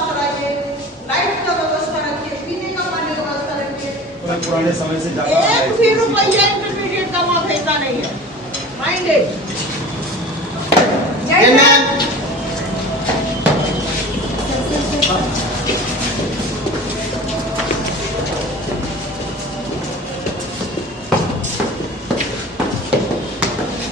पास कराइए, लाइट का व्यवस्था रखिए, पीने का पानी का व्यवस्था रखिए। पुराने समय से एक भी रुपया इंटरमीडिएट का वहाँ भेजता नहीं है, minded.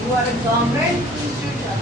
You are a government institution.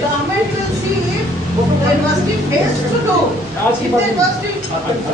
Government will see if the university fails to do. If the university fails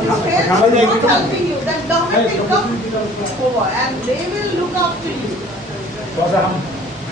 not helping you, then government will come over and they will look after you. तो हम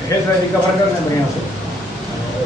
health recover करने बढ़िया से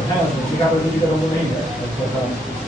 है, नहीं है,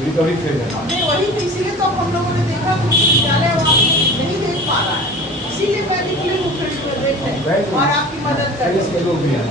recovery phase है। नहीं वही तो, इसीलिए तो हम लोगों ने देखा कुछ विद्यालय वहाँ नहीं देख पा रहा है, इसीलिए मैं निकली हूँ फील्ड में देखने और आपकी मदद करने। लोग भी हैं,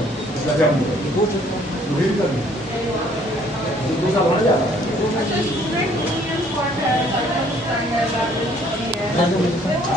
दूसरा बढ़ जाता है।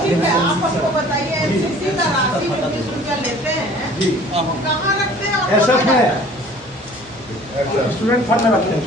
ठीक है, आप हमको बताइए एनसीसी का राशि 19 रुपया लेते हैं जी, कहाँ रखते हैं? ऐसा है स्टूडेंट फंड में रखते हैं,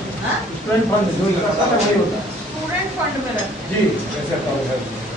स्टूडेंट फंड जो होता है वही होता है, स्टूडेंट फंड में रखते जी ऐसा है।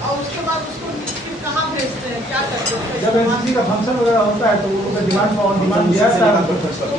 और उसके बाद उसको फिर कहाँ भेजते हैं, क्या करते हैं? जब एनसीसी का फंक्शन वगैरह होता है तो उनका डिमांड ऑन डिमांड दिया जाता है,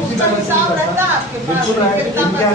उसका हिसाब रहता है आपके पास, कितना पैसा?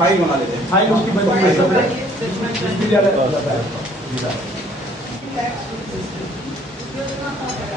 फाइल बना लेते हैं, फाइल उसकी बनती है सब विद्यालय होता है।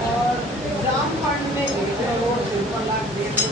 और एग्जाम फंड में 1 करोड़ 53 लाख दे दो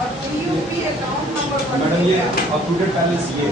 और पीयूपी अकाउंट नंबर मैडम ये अपटूडेट बैलेंस ये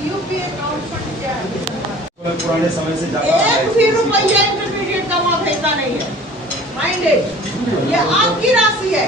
पीयूपी अकाउंट फंड क्या है? पुराने समय से एक भी रुपया इंटरमीडिएट का वहाँ भेजता नहीं है, माइंडेड। ये आपकी राशि है,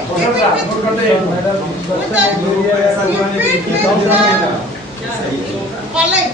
कॉलेज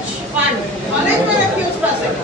कॉलेज में रखिए उस पैसे को।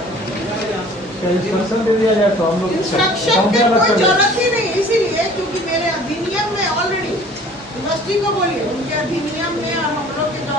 इंस्ट्रक्शन दे दिया जाए तो हम लोग इंस्ट्रक्शन की कोई जरूरत ही नहीं, इसीलिए क्योंकि मेरे अधिनियम में ऑलरेडी यूनिवर्सिटी को बोलिए उनके अधिनियम में और हम लोग के जो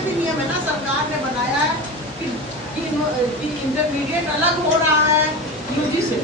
अधिनियम है ना, सरकार ने बनाया है कि इंटरमीडिएट अलग हो रहा है यूजी से।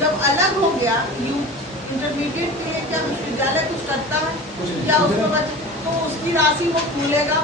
जब अलग हो गया इंटरमीडिएट के लिए क्या विश्वविद्यालय कुछ करता है क्या? उसके बाद तो उसकी राशि वो भूलेगा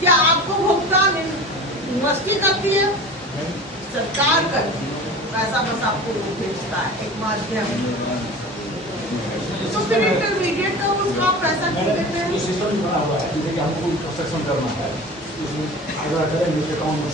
क्या? आपको भुगतान यूनिवर्सिटी करती है, सरकार करती है, पैसा बस आपको भेजता है एक माध्यम। तो फिर इंटरमीडिएट का उसका पैसा क्यों देते हैं? सिस्टम बना हुआ है जैसे कि हमको कंस्ट्रक्शन करना है,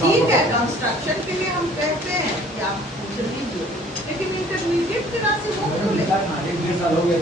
ठीक है, कंस्ट्रक्शन के लिए हम कहते हैं कि आप पूछ लीजिए, लेकिन इंटरमीडिएट की राशि वो क्यों लेते हैं? 1-1.5 साल हो गया,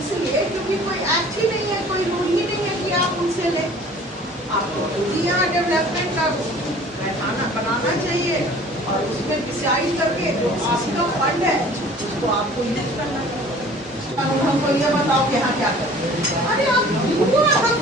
इसलिए क्योंकि कोई एक्ट ही नहीं है, कोई रूल ही नहीं है कि आप उनसे लें। आपको यहाँ डेवलपमेंट का पैमाना बनाना चाहिए और उसमें डिसाइड करके जो आपका फंड है उसको आपको यूज करना चाहिए। हमको ये बताओ कि यहाँ क्या करते हैं? अरे आप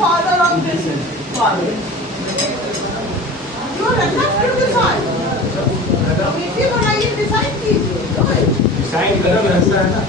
फादर ऑफ दिस कमेटी बनाइए, डिसाइड कीजिए। डिसाइड करना ऐसा है ना,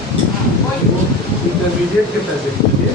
इंटरमीडिएट के पैसे के लिए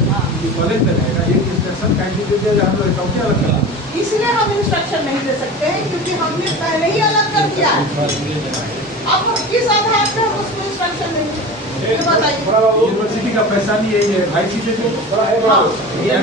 कॉलेज में रहेगा, ये इंस्ट्रक्शन कैंडिडेट दिया हम लोग अकाउंट अलग करा, इसलिए हम इंस्ट्रक्शन नहीं दे सकते हैं क्योंकि हमने पहले ही अलग कर दिया है। अब किस आधार पर हम उसको इंस्ट्रक्शन देंगे ये बताइए? यूनिवर्सिटी का पैसा नहीं है, ये भाई से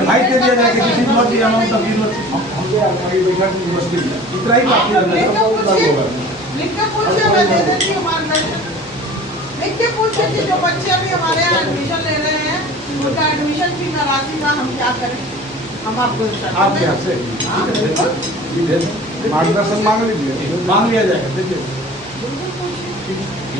भाई दे दिया जाए किसी यूनिवर्सिटी अमाउंट ऑफ यूनिवर्सिटी इतना ही बात लिख के पूछिए, मैं दे देती हूँ मार्गदर्शन। लिख के पूछिए कि जो बच्चे अभी हमारे यहाँ एडमिशन ले रहे हैं उनका एडमिशन फी का राशि का हम क्या करें? हम आपको आपके यहाँ से मार्गदर्शन मांग लीजिए, मांग लिया जाएगा। देखिए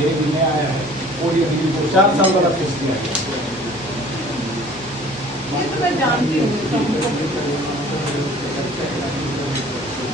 ये भी नया आया है और ये 4 साल वाला केस दिया है, ये तो मैं जानती हूँ,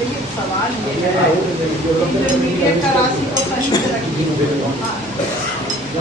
देखिए सवाल ये है, इंटरमीडिएट का राशि को सही से रखिए। हाँ,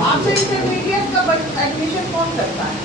आपसे इंटरमीडिएट का एडमिशन कौन करता है?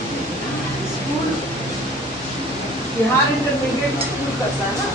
स्कूल, बिहार इंटरमीडिएट स्कूल करता है ना?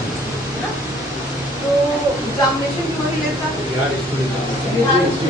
तो एग्जामिनेशन क्यों नहीं लेता? Bihar school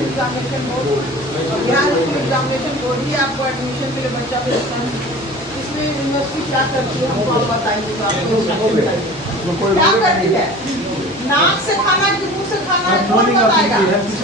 examination board, Bihar school examination board ही आपको एडमिशन के लिए बच्चा भेजता है। इसमें यूनिवर्सिटी क्या करती है हमको आप बताइए, तो आपको क्या करती है? नाक से खाना कि मुंह से खाना है कौन बताएगा?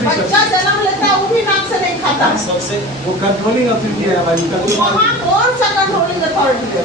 बच्चा जन्म लेता है वो भी नाक से नहीं खाता। सबसे वो कंट्रोलिंग अथॉरिटी है हमारी। वहाँ कौन सा कंट्रोलिंग अथॉरिटी है?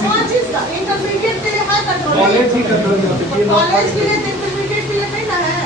कौन चीज का? इंटरमीडिएट के लिए है कंट्रोलिंग। कॉलेज ही कंट्रोलिंग अथॉरिटी। कॉलेज के लिए, इंटरमीडिएट के लिए नहीं ना है।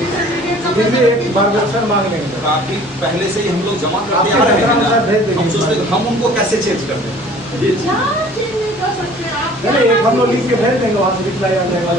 इंटरमीडिएट का फिर भी एक मार्गदर्शन मांग लेंगे। काफी पहले से ही हम लोग जमा करते आ रहे हैं, हम सोचते हम उनको कैसे चेंज कर दें। क्या चेंज नहीं कर सकते आप? नहीं एक हम लोग लिख के भेज देंगे, वहाँ से रिप्लाई आ जाएगा।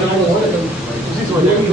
उसी से हो जाएगा,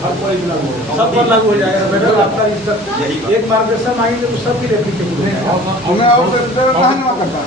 सब पर लागू हो जाएगा। मैडम आपका एक मार्गदर्शन मांगेंगे तो सबके लिए एप्लीकेबल है। हमें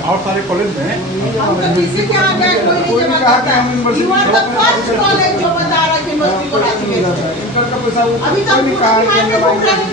और सारे कॉलेज में हम तो किसी के यहाँ गए, कोई नहीं जमा करता है। You are the first college जो बता रहा है कि यूनिवर्सिटी को राशि भेजते हैं। अभी तक बिहार में घूम रहे हैं,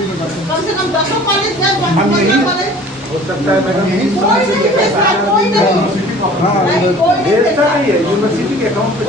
कम से कम 10 कॉलेज गए, 15 कॉलेज। हो सकता है मैडम कोई नहीं भेजता है, कोई नहीं। नहीं, कोई नहीं भेजता भेजता नहीं है, यूनिवर्सिटी के अकाउंट पे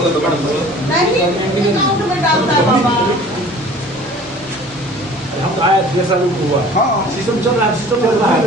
नहीं, अकाउंट में डालता है बाबा। हम तो आया 6 साल हुआ। सिस्टम चल रहा है, सिस्टम चल रहा है।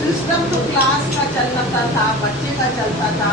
सिस्टम तो क्लास का चलता था, बच्चे का चलता था,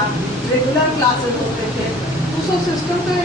रेगुलर क्लासेस होते थे। उसको सिस्टम पे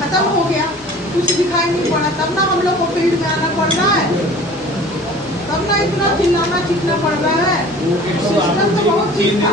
खत्म हो गया, कुछ दिखाई नहीं पड़ा। तब ना हम लोग को फील्ड में आना पड़ रहा है, तब ना इतना चिल्लाना चीखना पड़ रहा है। सिस्टम तो बहुत ठीक था,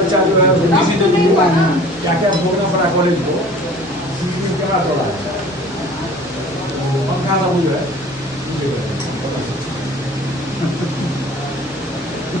बच्चा जो है तब तो नहीं हुआ ना। क्या क्या बोलना पड़ा कॉलेज को, क्या चला पंखा का मुझे है।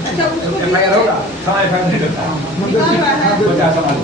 अच्छा, उसको एफआईआर होगा, थाना एफआईआर नहीं करता। निकाल रहा है। बच्चा समाज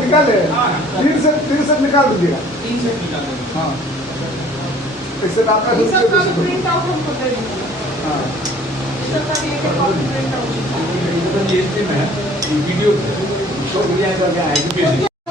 निकाले 3 से निकाल दीजिएगा। हाँ, इससे आपका ये सब का प्रिंट आउट हमको दे दीजिए। ये सब का एक कॉपी प्रिंट आउट वीडियो करके आए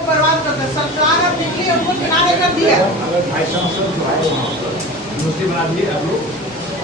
बर्बाद करते। सरकार अब देखिए उनको किनारे कर दिया। अगर भाई सांसद जो है यूनिवर्सिटी बना दिए आप लोग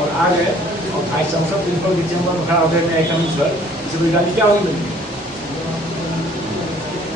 और आ गए और भाई सांसद प्रिंसिपल के चैम्बर में खड़ा हो गए नए कानून सर, इसे बेगानी क्या होगी?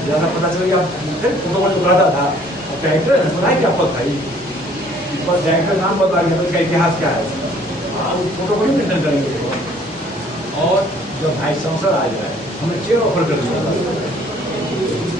ज़्यादा पता चल गया फिर प्रोटोकॉल तो रहता था, और डायरेक्टर सुनाई क्या पद भाई पर डायरेक्टर नाम बता दिया तो इसका इतिहास क्या है, वो प्रोटोकॉल ही मेंटेन करेंगे। और जब भाई सांसद आ जाए हमें चेयर ऑफर कर दिया,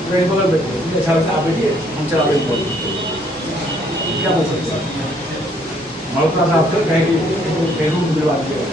मेरे बगल बैठे मुझे अच्छा लगता आप बैठिए हम चला रहे बोल क्या बोल सकते हैं। मल्होत्रा साहब फिर कहेंगे पहलू मुझे बात किया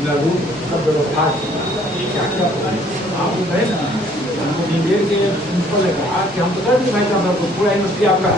मेरा रूम सब व्यवस्था क्या क्या आप कहें ना, हमको इंडिया के प्रिंसिपल ने कहा कि हम तो कर दें भाई साहब को पूरा यूनिवर्सिटी आपका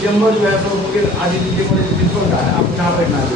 चैम्बर जो है तो मुझे आदि दिल्ली कॉलेज प्रिंसिपल का है, आप कहाँ बैठना है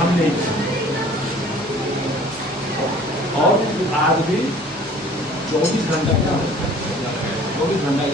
हम नहीं। और आज भी 24 घंटा का 24 घंटा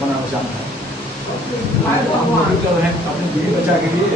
बनाना चाहता है अपने बीवी बच्चा के लिए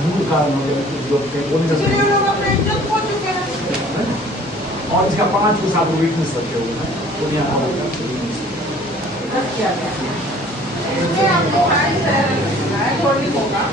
मूल कारण हो इसलिए लोग अपने इज्जत खो चुके हैं। और इसका 5 को साथ विटनेस रखे हुए हैं तो यहाँ रख किया गया। इसमें आपको होल्डिंग होगा,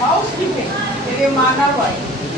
हाउस कीपिंग के लिए मानव है।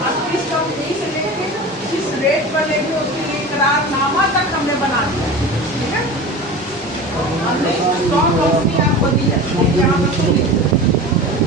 आप किस कंपनी से लेके किस रेट पर लेके उसके लिए करारनामा तक हमने बना दिया, ठीक है। हमने स्ट्रॉन्ग कंपनी आपको दी है, यहाँ पर सुनिए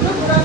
पूरा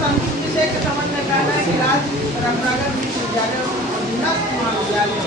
विषय के समझ में कहना है कि राज्य परंपरागत विश्वविद्यालय और अधीनस्थ महाविद्यालय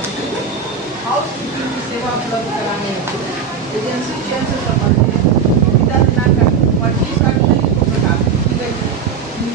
हाउस कीपिंग की सेवा उपलब्ध कराने एजेंसी चयन से संबंधित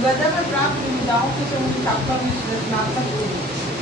निवेदन में प्राप्त निविदाओं के संस्थापक विश्लेषणात्मक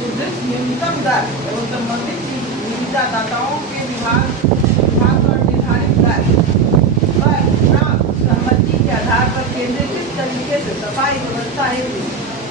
उद्देश्य न्यूनतम दर एवं संबंधित निविदादाताओं के विभाग और निर्धारित दर पर सहमति के आधार पर केंद्र किस तरीके से सफाई व्यवस्था हेतु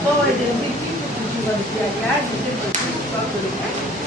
तो एजेंसी की सूचीबद्ध किया गया है, जिसे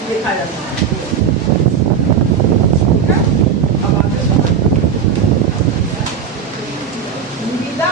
देखा जा सकता है। अब आगे निविदा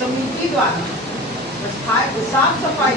समिति द्वारा साफ सफाई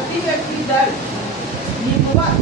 प्रति व्यक्ति दर निम्नवत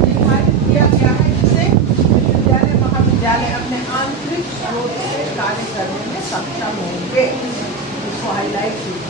निर्धारित किया गया है, जिससे विद्यालय महाविद्यालय अपने आंतरिक स्रोत से कार्य करने में सक्षम होंगे। इसको हाईलाइट कीजिए,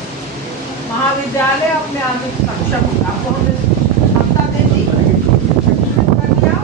महाविद्यालय अपने आंतरिक सक्षम होगा। आपको हमने क्षमता दे दी, कर दिया,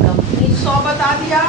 कंपनी 100 बता दिया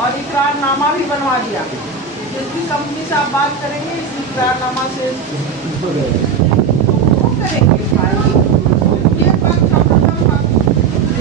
और इकरारनामा भी बनवा दिया। जिसकी कंपनी से आप बात करेंगे इस इकरारनामा से करेंगे ये बात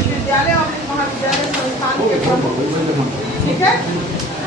विद्यालय और महाविद्यालय संस्थान के प्रमुख, ठीक है,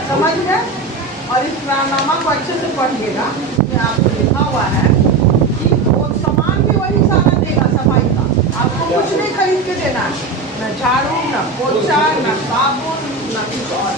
समझ गए। और इस इकरारनामा को अच्छे से पढ़िएगा, इसमें आपको लिखा हुआ है कि वो सामान भी वही सारा देगा सफाई का, आपको कुछ नहीं खरीद के देना है, न झाड़ू, न पोछा, न साबुन, न कुछ और,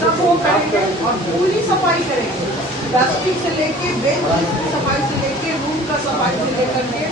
सब वो करेंगे और पूरी सफाई करेंगे। डस्टिंग से लेके बेंच की सफाई से लेके रूम का सफाई से लेकर के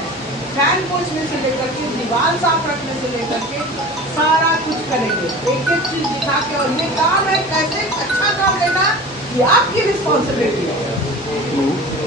फैन पोछने से लेकर के दीवार साफ रखने से लेकर के सारा कुछ करेंगे, एक एक चीज दिखा के। और ये काम है कैसे अच्छा काम लेना, ये आपकी रिस्पॉन्सिबिलिटी है,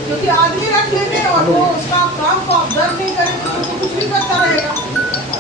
क्योंकि आदमी रख लेंगे और वो उसका काम को ऑब्जर्व नहीं करेंगे तो कुछ भी करता रहेगा।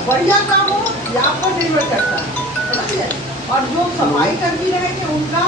बढ़िया काम हो ये आप पर निर्भर करता है, समझिए। और जो सफाई कर्मी रहेंगे उनका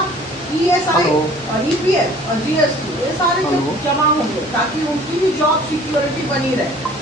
ESI और EPF और GST ये सारे जो जमा होंगे, ताकि उनकी भी जॉब सिक्योरिटी बनी रहे।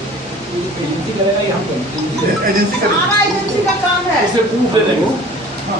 एजेंसी करेगा या हम करेंगे? एजेंसी सारा एजेंसी का काम है। उसे प्रूफ दे देंगे।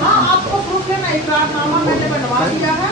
हाँ, आपको प्रूफ लेना, इकरारनामा मैंने बनवा दिया है,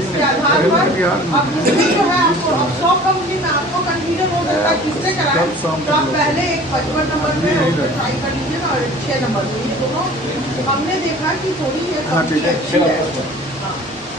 इसके आधार पर अब दूसरी जो है आपको अब 100 कंपनी में आपको कंफ्यूजन हो सकता है किससे कराएं, तो आप पहले एक 55 नंबर में ट्राई कर लीजिए ना, और 6 नंबर में, ये दोनों हमने देखा कि थोड़ी ये कंपनी अच्छी है।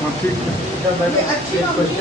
हाँ ठीक है, ये अच्छी कंपनी,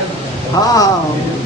हाँ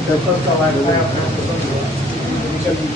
पेपर का वायदा है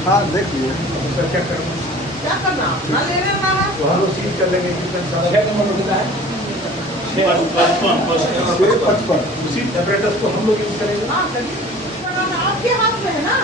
हाँ देख लिए। क्या करना? क्या करना, ना लेने ना है। तो हम सीट कर लेंगे कि 6 नंबर होता है, 55 उसी apparatus को हम लोग यूज करेंगे। हाँ, करना आपके हाथ में है ना।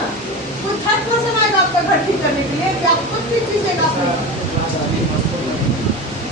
कोई थर्ड पर्सन आएगा आपका घर ठीक करने के लिए, क्या आप खुद ठीक कीजिएगा अपने?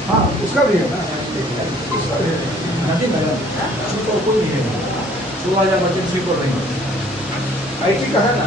हाँ उसका भी है ना, नहीं मैडम, तो कोई नहीं है, 2000 इमरजेंसी को नहीं, IT का है ना,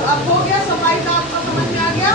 अब हो गया सफाई का, आपका समझ में आ गया।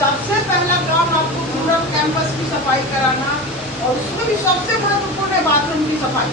सबसे पहला काम आपको पूरा कैंपस की सफाई कराना, और उसमें भी सबसे महत्वपूर्ण है बाथरूम की सफाई।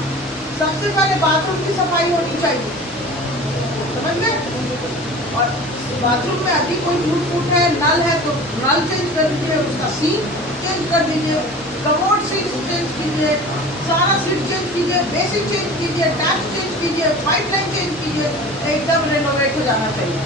सबसे पहले बाथरूम की सफाई होनी चाहिए, समझ गए। और बाथरूम में अभी कोई टूट फूट है, नल है तो नल चेंज कर दीजिए, उसका सीट चेंज कर दीजिए, कमोड सीट चेंज कीजिए, सारा सीट चेंज कीजिए, बेसिक चेंज कीजिए, टैप चेंज कीजिए, पाइप लाइन चेंज कीजिए, एकदम रेनोवेट हो जाना चाहिए।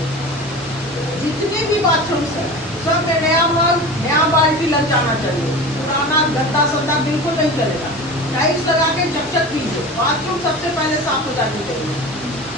जितने भी बाथरूम्स हैं सब में नया नल, नया बाल्टी लग जाना चाहिए, पुराना गंदा संदा बिल्कुल नहीं चलेगा। टाइल्स लगा के चकचक कीजिए, बाथरूम सबसे पहले साफ हो जानी चाहिए,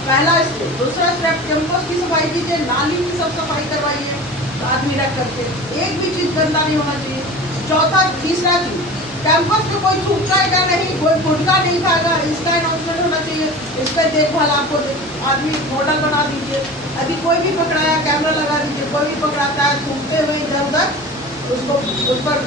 पहला स्टेप। दूसरा स्टेप कैंपस की सफाई कीजिए, नाली की सब सफाई करवाइए आदमी रख करके, एक भी चीज गंदा नहीं होना चाहिए। चौथा तीसरा चीज, कैंपस में कोई थूक जाएगा नहीं, कोई गुटखा नहीं खाएगा, इसका अनाउंसमेंट होना चाहिए। इस पर देखभाल आपको आदमी मॉडल बना दीजिए। अभी कोई भी पकड़ाया कैमरा लगा दीजिए, कोई भी पकड़ाता है थूकते हुए इधर उधर, उसको उस पर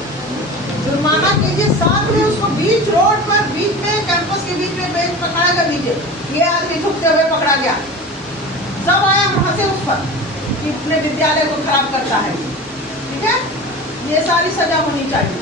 जुर्माना कीजिए। साथ में उसको बीच रोड पर, बीच में कैंपस के बीच में बेंच पर खड़ा कर दीजिए, ये आदमी थूकते हुए पकड़ा गया, सब आया वहां से उस पर कि अपने विद्यालय को खराब करता है, ठीक है। ये सारी सजा होनी चाहिए।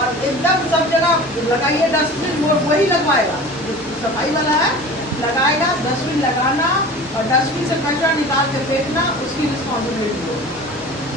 और एकदम सब जगह लगाइए डस्टबिन, वही लगवाएगा जो सफाई वाला है, लगाएगा डस्टबिन लगाना, और डस्टबिन से कचरा निकाल के फेंकना उसकी रिस्पॉन्सिबिलिटी होगी,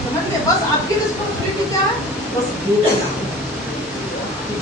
समझ गए। बस आपकी रिस्पॉन्सिबिलिटी क्या है, बस देखना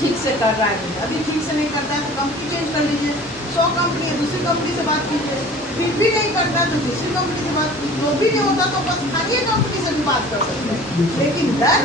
ठीक से कर रहा है, अभी ठीक से नहीं करता है तो कंपनी चेंज कर लीजिए। 100 कंपनी है, दूसरी कंपनी से बात कीजिए, फिर भी नहीं करता है तो दूसरी कंपनी से बात कीजिए, जो भी नहीं होता तो बस स्थानीय कंपनी से भी बात कर सकते हैं। लेकिन डर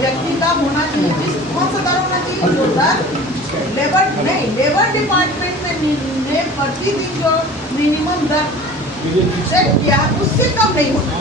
व्यक्ति का होना चाहिए, कौन सा डर होना चाहिए, जो डर लेबर डिपार्टमेंट ने प्रतिदिन जो मिनिमम दर सेट किया है उससे कम नहीं होता,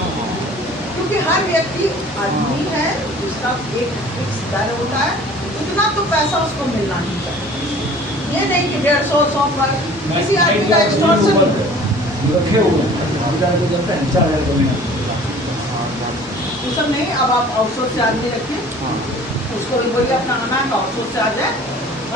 क्योंकि हर व्यक्ति आदमी है, उसका एक फिक्स दर होता है, उतना तो पैसा उसको मिलना ही चाहिए। ये नहीं कि 150 100 पर किसी आदमी का एक्सटॉर्शन रखे हुए ये सब नहीं। अब आप आउटसोर्स से आदमी रखिए, उसको भी बोलिए अपना आना है आउटसोर्स से आ जाए।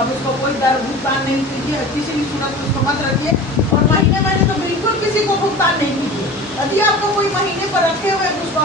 अब उसको कोई दर भुगतान नहीं कीजिए, किसी भी सूरत में उसको मत रखिए, और महीने तो बिल्कुल किसी को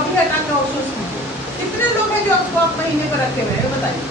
अभी हटा के आउटसोर्स कीजिए। कितने लोग हैं जो आपको आप महीने पर रखे हुए हैं बताइए।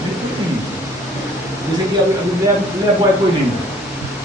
जैसे कि अभी मेरा बॉय कोई नहीं है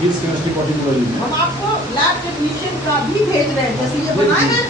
इस केमिस्ट्री पर्टिकुलरली में। हम आपको लैब टेक्नीशियन का भी भेज रहे हैं, जैसे ये बनाए हैं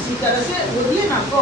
इसी तरह से वो दिए ना आपको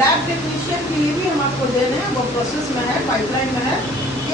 लैब टेक्नीशियन के लिए भी हम आपको दे रहे हैं, वो प्रोसेस में है, पाइपलाइन में है।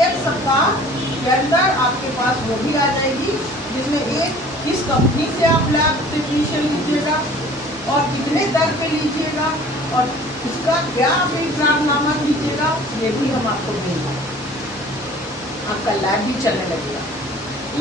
1 सप्ताह के अंदर आपके पास वो भी आ जाएगी, जिसमें एक किस कंपनी से आप लैब टेक्नीशियन लीजिएगा और कितने दर पे लीजिएगा और उसका क्या आप इकरारनामा कीजिएगा, ये भी हम आपको देंगे। आपका लैब भी चलने लगेगा।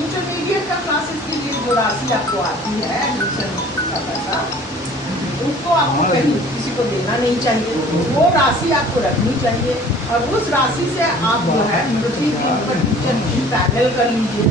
इंटरमीडिएट का क्लासेस के लिए जो राशि आपको आती है एडमिशन का पैसा, उसको आपको कहीं किसी को देना नहीं चाहिए, वो राशि आपको रखनी चाहिए और उस राशि से आप जो है प्रतिदिन पर टीचर पैनल कर लीजिए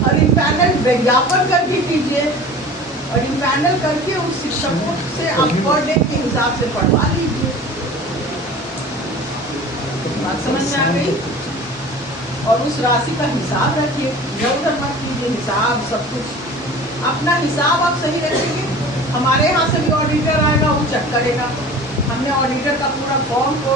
और पैनल विज्ञापन करके कीजिए और पैनल करके उस शिक्षकों से आप पर डे के हिसाब से पढ़वा लीजिए। बात समझ में आ गई? और उस राशि का हिसाब रखिए, इधर मत कीजिए, हिसाब सब कुछ अपना हिसाब आप सही रखेंगे। हमारे यहाँ से भी ऑडिटर आएगा, वो चेक करेगा। हमने ऑडिटर का पूरा फॉर्म को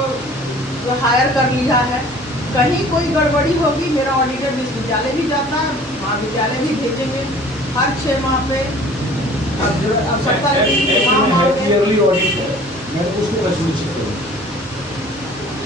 हायर कर लिया है। कहीं कोई गड़बड़ी होगी, मेरा ऑडिटर विश्वविद्यालय भी जाता है, महाविद्यालय भी भेजेंगे हर 6 माह पे। अब 70 माह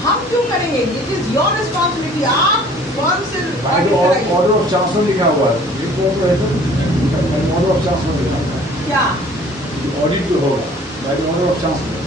हम क्यों करेंगे? It is your responsibility. आप कौन से ऑर्डर ऑफ चांसलर लिखा हुआ है, ऑर्डर ऑफ चांसलर लिखा हुआ है क्या ऑडिट जो होगा by the order of chancellor.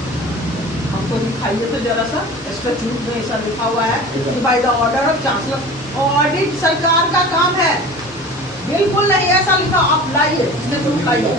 हमको दिखाइए तो जरा सा, स्टैट्यूट में ऐसा लिखा हुआ है कि by the order of chancellor. Audit सरकार का काम है, बिल्कुल नहीं ऐसा लिखा। आप लाइए स्टैट्यूट लाइए।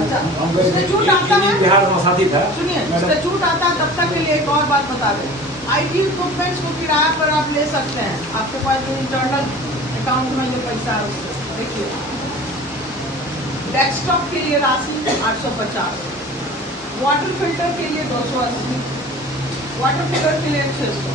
अच्छा, स्टैट्यूट आता है, बिहार में साथी था। सुनिए, स्टैट्यूट आता है तब तक के लिए एक और बात बता दें। IT इक्विपमेंट्स को किराए पर आप ले सकते हैं, आपके पास जो इंटरनल अकाउंट में जो पैसा है उससे देखिए। डेस्कटॉप के लिए राशि 850, वाटर फिल्टर के लिए 280, वाटर फिल्टर के लिए 600।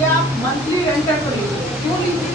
ये आप मंथली रेंटर को लीजिए। क्यों लीजिए?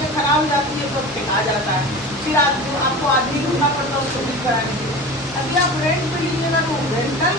ये खराब हो जाती है तो फेंका जाता है, फिर आपको आदमी ढूंढना पड़ता है उसको ठीक करा दीजिए। अभी आप रेंट पे लीजिएगा तो रेंटल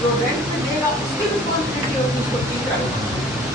जो रेंट पे देगा उसकी रिस्पॉन्सिबिलिटी होगी उसको ठीक रखना।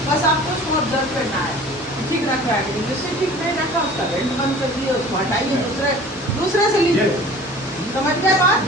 बस आपको उसको ऑब्जर्व करना है, ठीक रख रहा है, जिससे ठीक नहीं रखा उसका रेंट बंद कर दिए, उसको हटाइए, दूसरे से लीजिए। समझ गए बात?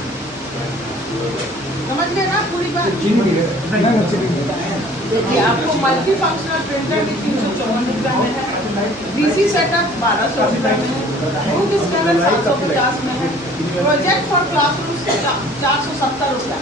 समझ गए ना पूरी बात? देखिए, आपको मल्टी फंक्शनल प्रिंटर भी 354 रुपये में है, DC सेटअप 1200 रुपये में है, बुक स्कैनर 750 में है, प्रोजेक्ट फॉर क्लासरूम 470 रुपये।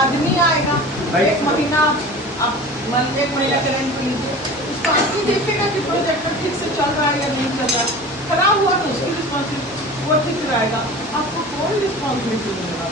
आदमी आएगा, 1 महीना आप 1 महीना के रेंट लीजिए, उसको आदमी देखेगा कि प्रोजेक्टर ठीक से चल रहा है या नहीं चल रहा। खराब हुआ तो उसकी रिस्पॉन्सिबिलिटी, वो ठीक रहेगा, आपको कोई रिस्पॉन्सिबिलिटी नहीं होगा।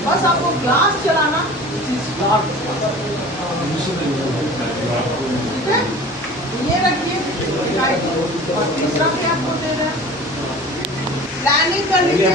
बस आपको ग्लास चलाना, ठीक है? ये रखिए। और तीसरा भी आपको दे रहे हैं प्लानिंग करने के।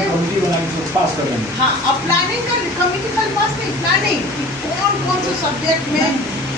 हाँ, अब प्लानिंग कर कमिटी का पास नहीं, प्लानिंग कौन कौन से सब्जेक्ट में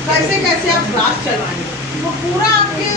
कैसे कैसे आप क्लास चलवाएंगे, वो पूरा आपके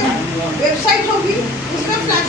वेबसाइट होगी, उसमें फ्लैश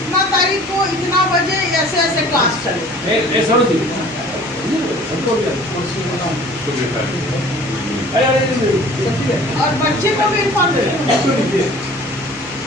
इतना तारीख को इतना बजे ऐसे ऐसे क्लास चले। और बच्चे को भी इन्फॉर्म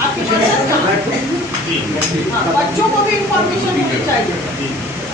आपकी बच्चों को भी इंफॉर्मेशन होनी चाहिए।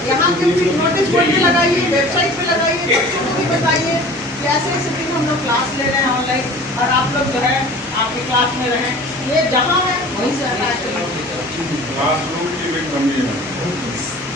यहाँ के नोटिस बोर्ड पे लगाइए, वेबसाइट पे लगाइए, बच्चों को भी बताइए कि ऐसे ऐसे दिन हम लोग क्लास ले रहे हैं ऑनलाइन और आप लोग जो है आपकी क्लास में रहें। ये जहाँ है वहीं से क्लासरूम की भी कमी है।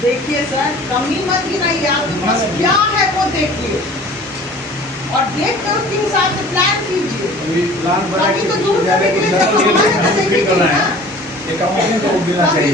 देखिए सर, कमी मत गिनाइए, आपके पास क्या है वो देखिए और देख कर उसके हिसाब से प्लान कीजिए। कमी तो दूर करने के लिए कमी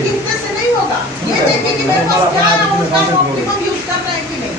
गिनने से नहीं होगा। ये देखिए कि मेरे पास क्या है, उसका ऑप्टिमम यूज कर रहे हैं कि नहीं,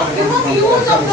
optimum use of the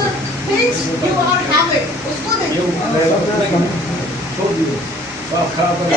things you are having, उसको देखिए।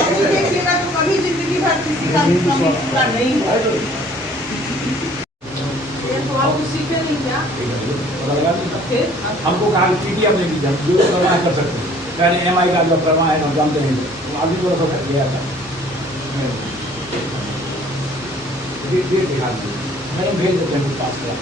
कभी देखिएगा तो कभी जिंदगी भर किसी का कमी पूरा नहीं होगा। तो आप सीखे नहीं क्या? हमको कहा PTM ने की जो करना कर सकते हैं, यानी MI का जो करना है हम जानते हैं, आगे जो सब गया था। मैंने भेज देते हैं पास का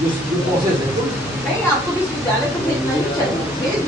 जो प्रोसेस है तो नहीं, आपको विश्वविद्यालय तो भेजना ही चाहिए, भेज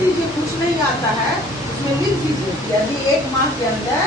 दीजिए, कुछ नहीं आता है उसमें लिख दीजिए। यदि 1 माह के अंदर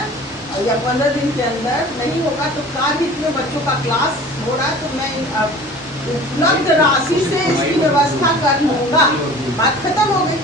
या 15 दिन के अंदर नहीं होगा तो कार्य में बच्चों का क्लास हो रहा है तो मैं उपलब्ध राशि से इसकी व्यवस्था कर लूंगा, बात खत्म हो गई।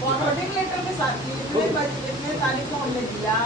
फॉरवर्डिंग लेटर के साथ इतने तारीख को हमने दिया,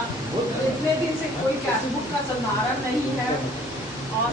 इतने दिन से कोई कैशबुक का संधारण नहीं है और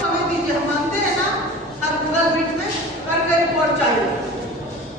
हमें दीजिए, हम मानते हैं ना हर गूगल मीट में करके रिपोर्ट चाहिए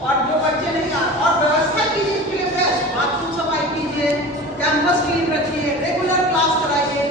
और जो बच्चे नहीं आ और व्यवस्था कीजिए इसके लिए बेस्ट, बाथरूम सफाई कीजिए, कैंपस क्लीन रखिए, रेगुलर क्लास कराइए,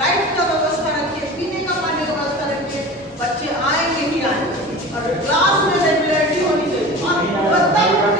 लाइट का व्यवस्था रखिए, पीने का पानी का व्यवस्था रखिए, बच्चे आएंगे ही आएंगे और क्लास में रेगुलरिटी होनी चाहिए और गुणवत्तापूर्ण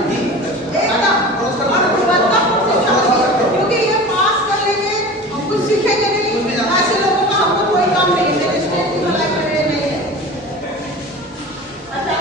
एकदम और गुणवत्तापूर्ण शिक्षा होगी, क्योंकि ये पास कर लेंगे हम कुछ सीखेंगे नहीं, ऐसे लोगों का हमको कोई काम नहीं है, मेरे स्टेट की भलाई कर रहे नहीं है। अच्छा,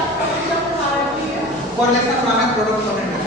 और लेकर पुराना प्रोडक्ट बने हैं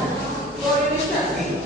सेमेस्टर 3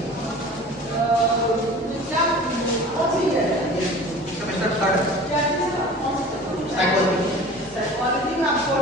साइकोलॉजी साइकोलॉजी में आपको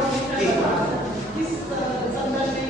किस संदर्भ में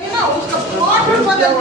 ये ना उसका प्लॉट बदल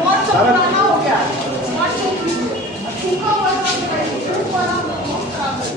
प्लॉट सब पुराना हो गया, प्लॉट चेंज कीजिए, सूखा हुआ सब चाहिए, सूखा वाला बहुत खराब है।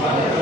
Vale.